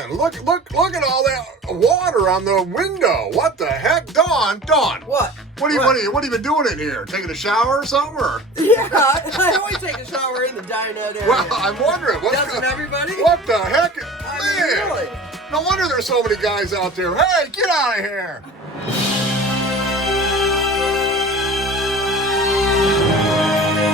man, look at all that water on the window. What the heck? Dawn. What? What have you been doing in here? Taking a shower or something? Or? Yeah, I always take a shower in the dinette area. Well, I'm wondering. Doesn't everybody? What the heck? I mean, really? No wonder there's so many guys out there. Hey, get out of here.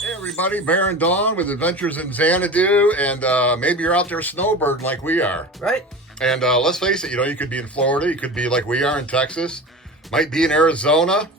Hey everybody, Bear and Dawn with Adventures in Xanadu, and maybe you're out there snowbirding like we are. Right. And let's face it, you could be in Florida, you could be like we are in Texas, might be in Arizona,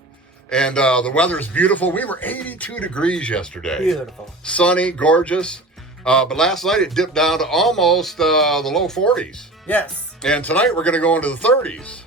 and the weather's beautiful. We were 82 degrees yesterday. Beautiful. Sunny, gorgeous, but last night it dipped down to almost the low 40s. Yes. And tonight we're going to go into the 30s.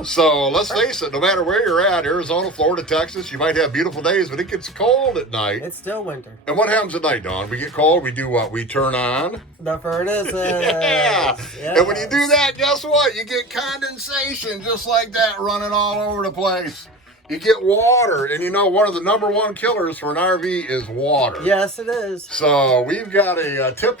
So let's face it, no matter where you're at, Arizona, Florida, Texas, you might have beautiful days, but it gets cold at night. It's still winter. And what happens at night, Dawn? We get cold, we do what? We turn on. The furnace. Yeah. Yes. And when you do that, guess what? You get condensation just like that running all over the place. You get water, and one of the number one killers for an RV is water. Yes, it is. So we've got a tip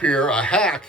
here, a hack.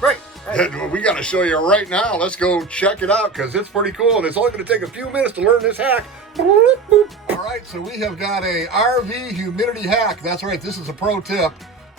Right. That we got to show you right now. Let's go check it out because it's pretty cool, and it's only going to take a few minutes to learn this hack. All right, so we have got a RV humidity hack. That's right, this is a pro tip,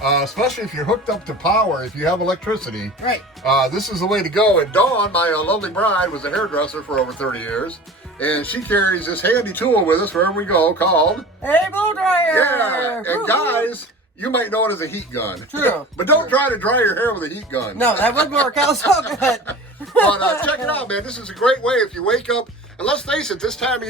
especially if you're hooked up to power, if you have electricity. Right. This is the way to go. And Dawn, my lovely bride, was a hairdresser for over 30 years, and she carries this handy tool with us wherever we go called... Hey, blow dryer! Yeah, and guys... You might know it as a heat gun. True. But don't try to dry your hair with a heat gun. No, that wouldn't work out so good. But check it out, man. This is a great way if you wake up. And let's face it, this time of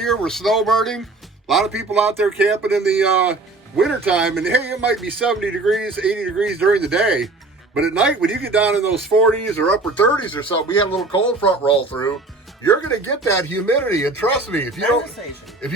year we're snowbirding. A lot of people out there camping in the wintertime. And hey, it might be 70 degrees, 80 degrees during the day. But at night, when you get down in those 40s or upper 30s or something, we had a little cold front roll through. You're going to get that humidity. And trust me, if you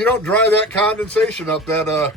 don't dry that condensation up, that...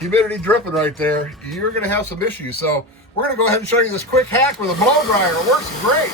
humidity dripping right there, you're going to have some issues. So we're going to go ahead and show you this quick hack with a blow dryer. It works great.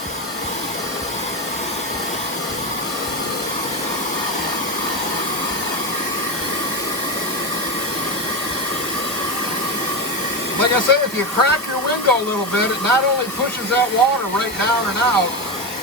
Like I said, if you crack your window a little bit, it not only pushes that water right down and out,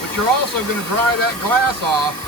but you're also going to dry that glass off,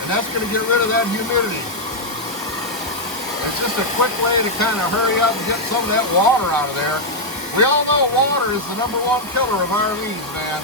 and that's going to get rid of that humidity. It's just a quick way to kind of hurry up and get some of that water out of there. We all know water is the number one killer of RVs, man.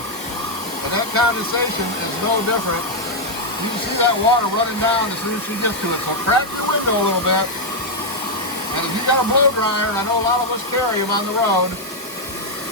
And that condensation is no different. You can see that water running down as soon as she gets to it. So crack your window a little bit. And if you got a blow dryer, and I know a lot of us carry them on the road,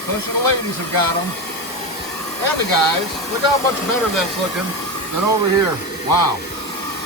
especially the ladies have got them, and the guys, look how much better that's looking than over here. Wow.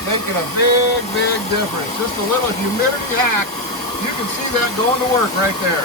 Making a big, big difference. Just a little humidity hack. You can see that going to work right there.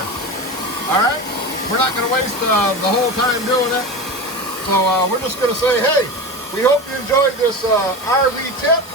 All right? We're not going to waste the whole time doing it. So we're just going to say, hey, we hope you enjoyed this RV tip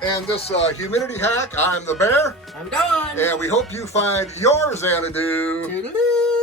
and this humidity hack. I'm the Bear. I'm Dawn. And we hope you find your Xanadu. Toodaloo.